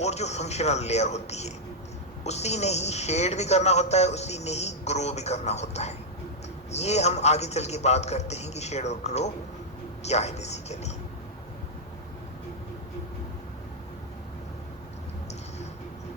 और जो functional layer होती है, उसी ने ही शेड भी करना होता है, उसी ने ही ग्रो भी करना होता है। ये हम आगे चल के बात करते हैं कि शेड और ग्रो क्या है बेसिकली।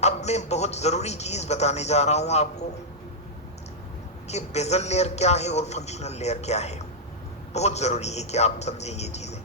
अब मैं बहुत जरूरी चीज बताने जा रहा हूं आपको कि बेजल लेयर क्या है और फंक्शनल लेयर क्या है। बहुत जरूरी है कि आप समझें ये चीजें।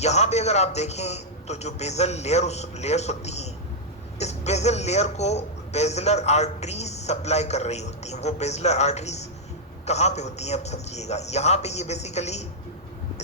यहां पे अगर आप देखें तो जो बेजल लेयर्स होती हैं, इस बेजल लेयर को बेजलर आर्टरीज सप्लाई कर रही होती हैं। वो बेजलर आर्टरीज कहां पे होती हैं, अब समझिएगा। यहाँ पे ये बेसिकली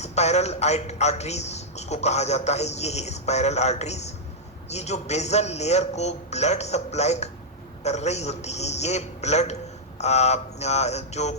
स्पाइरल आर्टरीज उसको कहा जाता है। ये है स्पाइरल आर्टरीज। ये जो बेजल लेयर को ब्लड सप्लाई कर रही होती हैं, ये ब्लड जो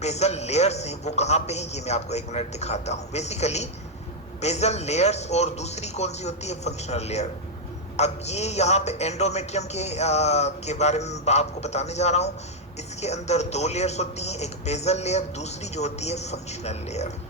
बेजल लेयर्स हैं वो कहाँ पे हैं, ये मैं आपको एक मिनट दिखाता हूँ। बेसिकली बेजल लेयर्स और दूसरी कौन सी होती है, फंक्शनल लेयर। अब ये यहाँ पे एंडोमेट्रियम के बारे में आपको बताने जा रहा हूँ। इसके अंदर दो लेयर्स होती हैं, एक बेजल लेयर, दूसरी जो होती है फंक्शनल लेयर।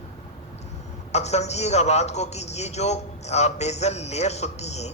अब समझिएगा बात को कि ये जो बेजल लेयर्स होती हैं,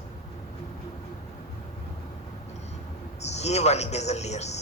ये वाली बेजल लेयर्स,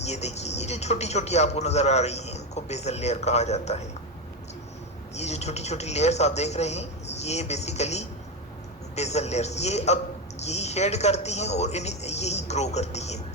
ये देखिए, ये जो छोटी छोटी आपको नजर आ रही हैं, इनको बेजल लेयर कहा जाता है। ये जो छोटी छोटी लेयर्स आप देख रहे हैं, ये बेसिकली बेजल लेयर्स, ये अब यही शेड करती हैं और यही ग्रो करती हैं।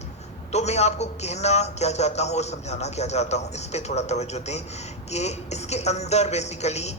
तो मैं आपको कहना क्या चाहता हूं और समझाना क्या चाहता हूं, इस पे थोड़ा तवज्जो दें कि इसके अंदर बेसिकली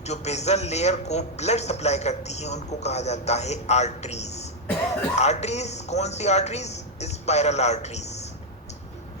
जो बेजल लेयर को ब्लड सप्लाई करती है उनको कहा जाता है आर्टरीज। आर्टरीज कौन सी आर्टरीज, स्पाइरल आर्टरीज।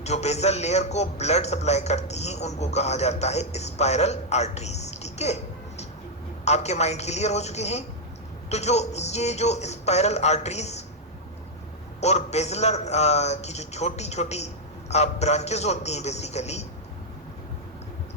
जो बेजल लेयर को ब्लड सप्लाई करती हैं उनको कहा जाता है स्पाइरल आर्टरीज। ठीक है, आपके माइंड क्लियर हो चुके हैं। तो जो ये जो स्पाइरल आर्टरीज और बेजलर की जो छोटी छोटी ब्रांचेस होती हैं बेसिकली,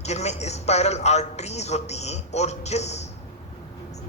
जिनमें स्पाइरल आर्टरीज होती हैं, और जिस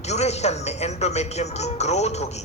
ड्यूरेशन में एंडोमेट्रियम की ग्रोथ होगी,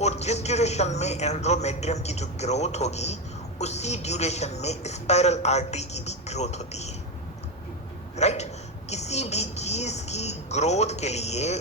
और जिस ड्यूरेशन में एंडोमेट्रियम की जो ग्रोथ होगी, उसी ड्यूरेशन में स्पाइरल आर्टरी की भी ग्रोथ होती है। राइट, किसी भी चीज की ग्रोथ के लिए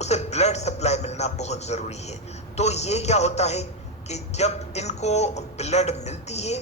उसे ब्लड सप्लाई मिलना बहुत जरूरी है। तो ये क्या होता है कि जब इनको ब्लड मिलती है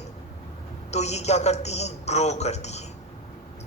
तो ये क्या करती हैं, ग्रो करती हैं।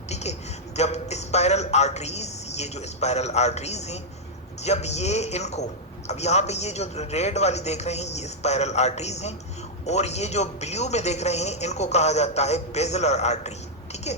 ठीक है, जब स्पाइरल आर्टरीज, ये जो स्पाइरल आर्टरीज हैं, जब ये इनको, अब यहाँ पे ये जो रेड वाली देख रहे हैं ये स्पाइरल आर्टरीज हैं, और ये जो ब्लू में देख रहे हैं इनको कहा जाता है बेजलर आर्टरी। ठीक है,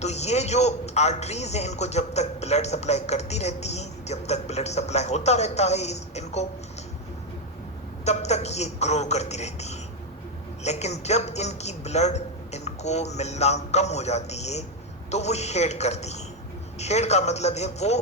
तो ये जो आर्टरीज हैं इनको जब तक ब्लड सप्लाई करती रहती हैं, जब तक ब्लड सप्लाई होता रहता है इनको, तब तक ये ग्रो करती रहती है। लेकिन जब इनकी ब्लड इनको मिलना कम हो जाती है तो वो शेड करती है। शेड का मतलब है वो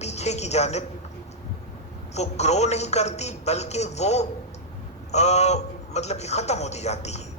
पीछे की जानिब वो ग्रो नहीं करती, बल्कि वो मतलब कि खत्म होती जाती है।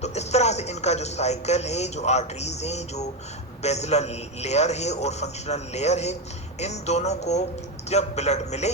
तो इस तरह से इनका जो साइकिल है, जो आर्टरीज हैं, जो बेजलर लेयर है और फंक्शनल लेयर है, इन दोनों को जब ब्लड मिले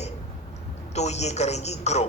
तो ये करेंगी ग्रो।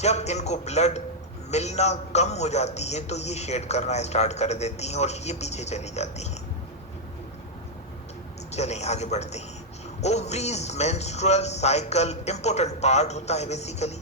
जब इनको ब्लड मिलना कम हो जाती है तो ये शेड करना स्टार्ट कर देती हैं और ये पीछे चली जाती हैं। चलें आगे बढ़ते हैं। Ovaries menstrual cycle important part होता है बेसिकली।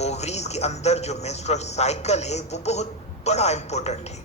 ओवरीज के अंदर जो मेंस्ट्रुअल साइकिल है वो बहुत बड़ा इंपॉर्टेंट है।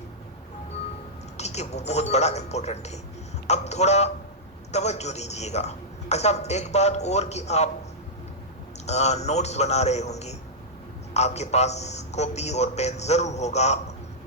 ठीक है, वो बहुत बड़ा इंपॉर्टेंट है। अब थोड़ा तवज्जो दीजिएगा। अच्छा, एक बात और कि आप नोट्स बना रहे होंगे, आपके पास कॉपी और पेन जरूर होगा,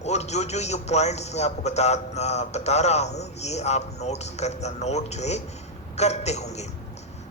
और जो जो ये पॉइंट्स मैं आपको बता रहा हूँ ये आप नोट जो है करते होंगे।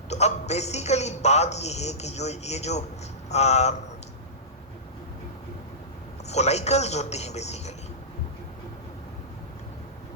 तो अब बेसिकली बात ये है कि ये जो फोलाइकल्स होते हैं बेसिकली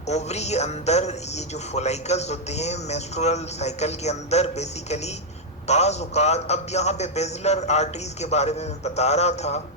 ओवरी के अंदर, ये जो फोलाइकल्स होते हैं मेंस्ट्रुअल साइकिल के अंदर बेसिकली बाज औकात, अब यहाँ पे बेजलर आर्टरीज के बारे में मैं बता रहा था,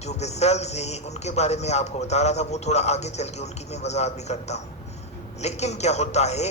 जो वेसल्स हैं उनके बारे में आपको बता रहा था, वो थोड़ा आगे चल के उनकी मैं वजाहत भी करता हूँ। लेकिन क्या होता है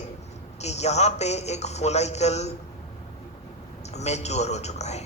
कि यहाँ पे एक फोलाइकल मैच्योर हो चुका है,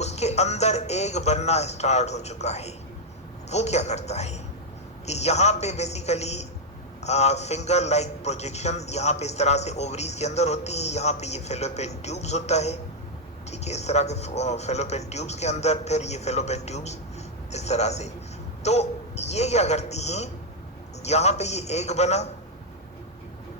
उसके अंदर एग बनना स्टार्ट हो चुका है। वो क्या करता है कि यहाँ पे बेसिकली फिंगर लाइक प्रोजेक्शन यहाँ पे इस तरह से ओवरीज के अंदर होती है। यहाँ पे ये फेलोपियन ट्यूब्स होता है, ठीक है, इस तरह के फेलोपियन ट्यूब्स के अंदर, फिर ये फेलोपियन ट्यूब्स इस तरह से। तो ये क्या करती हैं, यहाँ पे ये एग बना,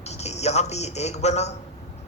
ठीक है, यहाँ पे ये एग बना,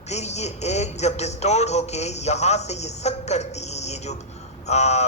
फिर ये एग जब डिस्टोर्ड होके यहाँ से ये सक करती हैं, ये जो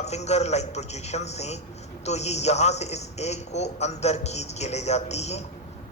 फिंगर लाइक प्रोजेक्शंस हैं, तो ये यहाँ से इस एग को अंदर खींच के ले जाती हैं।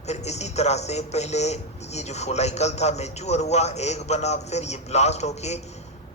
फिर इसी तरह से पहले ये जो फोलाइकल था मैच्योर हुआ, एग बना, फिर ये ब्लास्ट होके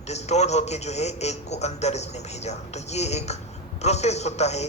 डिस्टोर्ड होके जो है एग को अंदर इसने भेजा। तो ये एक प्रोसेस होता है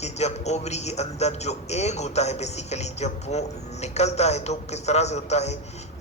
कि जब ओवरी के अंदर जो एग होता है बेसिकली जब वो निकलता है तो किस तरह से होता है।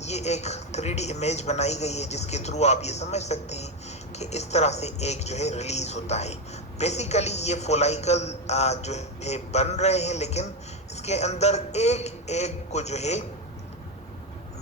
ये एक 3D इमेज बनाई गई है जिसके थ्रू आप ये समझ सकते हैं कि इस तरह से एग जो है रिलीज होता है। बेसिकली ये फोलाइकल जो है बन रहे हैं, लेकिन इसके अंदर एक एग को जो है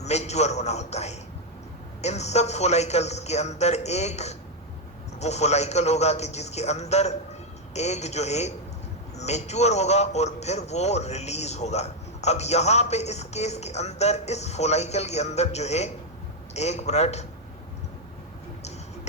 मैच्योर होना होता है। इन सब फोलाइकल्स के अंदर एक वो फोलाइकल होगा कि जिसके अंदर एग जो है मैच्योर होगा और फिर वो रिलीज होगा। अब यहाँ पे इस केस के अंदर इस फोलाइकल के अंदर जो है, एक मिनट,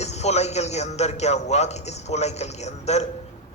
इस फोलाइकल के अंदर क्या हुआ कि इस फोलाइकल के अंदर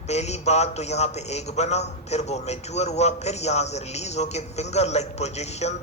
पहली बात तो यहाँ पे एग बना, फिर वो मैच्योर हुआ, फिर यहाँ से रिलीज होके फिंगर लाइक प्रोजेक्शन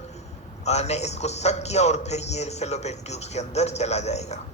ने इसको सक किया और फिर ये फेलोपियन ट्यूब्स के अंदर चला जाएगा।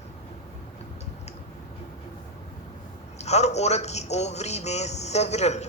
हर औरत की ओवरी में सेवरल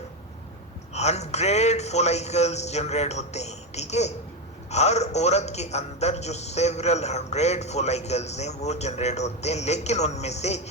100 फोलाइकल्स जनरेट होते हैं, ठीक है। हर औरत के अंदर जो सेवरल 100 फोलाइकल्स हैं वो जनरेट होते हैं, लेकिन उनमें से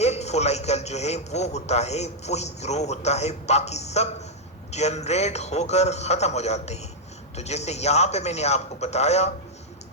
एक फोलाइकल जो है वो होता है, वही ग्रो होता है, बाकी सब जनरेट होकर खत्म हो जाते हैं। तो जैसे यहाँ पे मैंने आपको बताया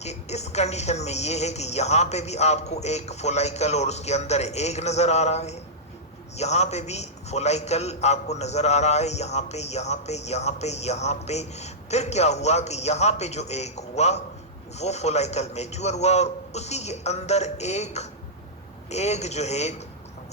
कि इस कंडीशन में ये है कि यहाँ पे भी आपको एक फोलाइकल और उसके अंदर एग नजर आ रहा है, यहाँ पे भी फोलाइकल आपको नजर आ रहा है, यहाँ पे, यहाँ पे, यहाँ पे, यहाँ पे। फिर क्या हुआ कि यहाँ पे जो एग हुआ वो फोलाइकल मैच्योर हुआ और उसी के अंदर एक एग जो है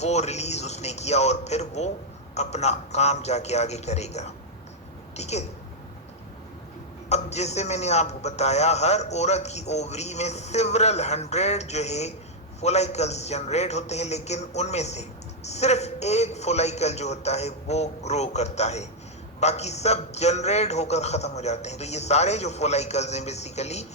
वो रिलीज उसने किया और फिर वो अपना काम जाके आगे करेगा, ठीक है। अब जैसे मैंने आपको बताया हर औरत की ओवरी में सेवरल 100 जो है फोलाइकल्स जनरेट होते हैं, लेकिन उनमें से सिर्फ एक फोलाइकल जो होता है वो ग्रो करता है, बाकी सब जनरेट होकर खत्म हो जाते हैं। तो ये सारे जो फोलाइकल्स हैं बेसिकली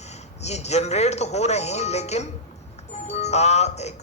ये जनरेट तो हो रहे हैं, लेकिन एक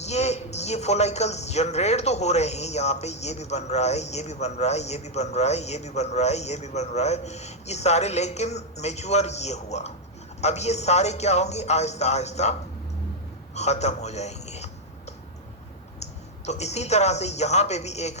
ये फोलाइकल्स जनरेट तो हो रहे हैं, यहाँ पे ये भी बन रहा है, ये भी बन रहा है, ये भी बन रहा है, ये भी बन रहा है, ये भी बन रहा है, ये सारे, लेकिन मैच्योर ये हुआ। अब ये सारे क्या होंगे, आहिस्ता आहिस्ता खत्म हो जाएंगे। तो इसी तरह से यहाँ पे भी एक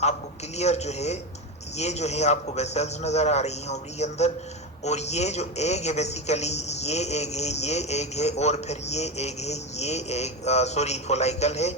आपको क्लियर जो है, ये जो है आपको वेसल्स नजर आ रही हैं ओवरी के अंदर, और ये जो एग है बेसिकली ये एग है, ये एग है, और फिर ये एग है, ये एग सॉरी फोलाइकल है।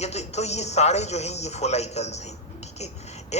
ये तो ये सारे जो हैं ये फोलाइकल्स हैं, ठीक है।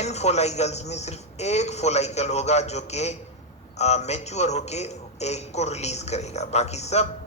इन फोलाइकल्स में सिर्फ एक फोलाइकल होगा जो कि मैच्योर होके एग को रिलीज करेगा, बाकी सब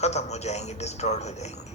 खत्म हो जाएंगे, डिस्ट्रॉयड हो जाएंगे।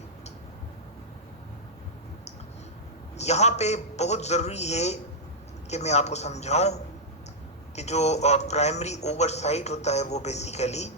यहाँ पे बहुत जरूरी है कि मैं आपको समझाऊं कि जो प्राइमरी ओवरसाइट होता है वो बेसिकली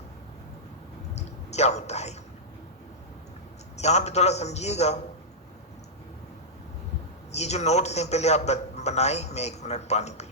क्या होता है। यहाँ पे थोड़ा समझिएगा, ये जो नोट्स हैं पहले आप बनाएं, मैं 1 मिनट पानी पी लूं।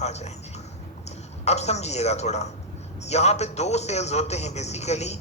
आ जाएंगे। अब समझिएगा थोड़ा, यहाँ पे 2 सेल्स होते हैं बेसिकली,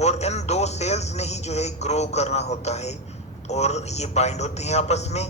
और इन 2 सेल्स ने ही जो है ग्रो करना होता है और ये बाइंड होते हैं आपस में।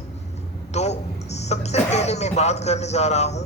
तो सबसे पहले मैं बात करने जा रहा हूँ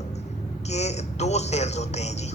कि 2 सेल्स होते हैं जी,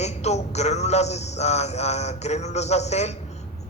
एक तो ग्रेनुलोसा सेल,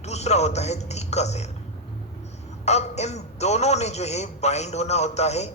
दूसरा होता है थीका सेल। अब इन दोनों ने जो है बाइंड होना होता है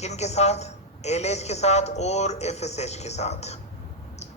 किन के साथ, LH के साथ और FSH के साथ,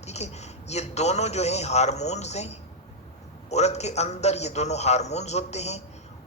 ठीक है। ये दोनों जो है हार्मोन्स हैं, औरत के अंदर ये दोनों हार्मोन्स होते हैं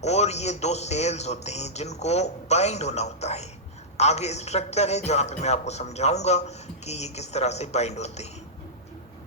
और ये 2 सेल्स होते हैं जिनको बाइंड होना होता है। आगे स्ट्रक्चर है जहां पे मैं आपको समझाऊंगा कि ये किस तरह से बाइंड होते हैं।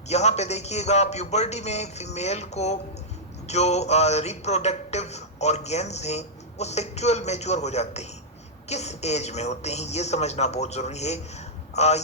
यहाँ पे देखिएगा, प्यूबर्टी में फीमेल को जो रिप्रोडक्टिव ऑर्गेन्स हैं वो सेक्सुअल मैच्योर हो जाते हैं, किस एज में होते हैं ये समझना बहुत ज़रूरी है।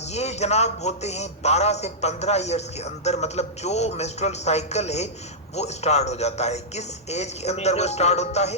ये जनाब होते हैं 12 से 15 इयर्स के अंदर, मतलब जो मेंस्ट्रुअल साइकिल है वो स्टार्ट हो जाता है। किस एज के अंदर वो स्टार्ट होता है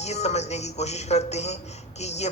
ये समझने की कोशिश करते हैं कि ये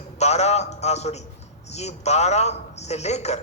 12 से लेकर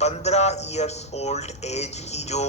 15 इयर्स ओल्ड एज की जो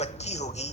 बच्ची होगी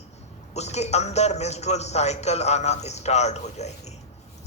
उसके अंदर मेंस्ट्रुअल साइकिल आना स्टार्ट हो जाएंगे।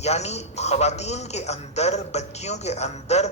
यानी खवातीन के अंदर, बच्चियों के अंदर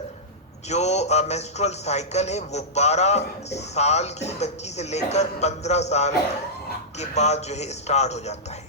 जो मेंस्ट्रुअल साइकिल है वो 12 साल की बच्ची से लेकर 15 साल के बाद जो है स्टार्ट हो जाता है।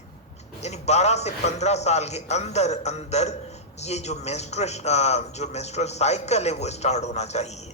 यानी 12 से 15 साल के अंदर अंदर ये जो मेंस्ट्रुअल साइकिल है वो स्टार्ट होना चाहिए,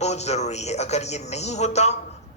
बहुत ज़रूरी है। अगर ये नहीं होता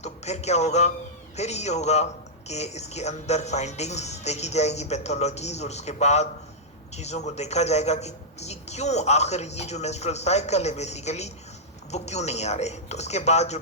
तो फिर क्या होगा, फिर ये होगा कि इसके अंदर फाइंडिंग्स देखी जाएंगी, पैथोलॉजीज, और उसके बाद चीज़ों को देखा जाएगा कि ये क्यों, आखिर ये जो मेंस्ट्रुअल साइकिल है बेसिकली वो क्यों नहीं आ रहे। तो उसके बाद जो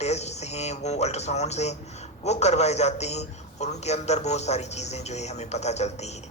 टेस्ट हैं, वो अल्ट्रासाउंड्स हैं, वो करवाए जाते हैं और उनके अंदर बहुत सारी चीज़ें जो है हमें पता चलती है।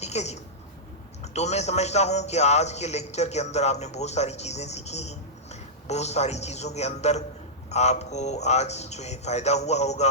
ठीक है जी। तो मैं समझता हूँ कि आज के लेक्चर के अंदर आपने बहुत सारी चीज़ें सीखी हैं, बहुत सारी चीज़ों के अंदर आपको आज जो है फ़ायदा हुआ होगा।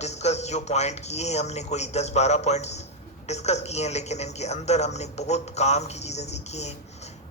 डिस्कस जो पॉइंट किए हैं हमने, कोई 10-12 पॉइंट्स डिस्कस किए हैं, लेकिन इनके अंदर हमने बहुत काम की चीज़ें सीखी हैं।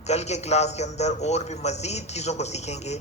कल के क्लास के अंदर और भी मज़ीद चीज़ों को सीखेंगे,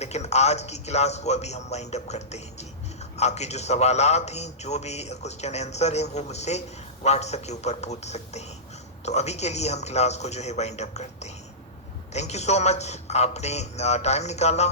लेकिन आज की क्लास को अभी हम वाइंड अप करते हैं जी। आपके जो सवालात हैं, जो भी क्वेश्चन आंसर हैं, वो मुझसे व्हाट्सएप के ऊपर पूछ सकते हैं। तो अभी के लिए हम क्लास को जो है वाइंड अप करते हैं। थैंक यू सो मच, आपने टाइम निकाला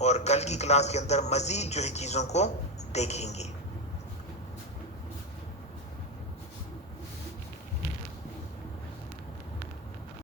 और कल की क्लास के अंदर मज़ीद जो है चीज़ों को देखेंगे।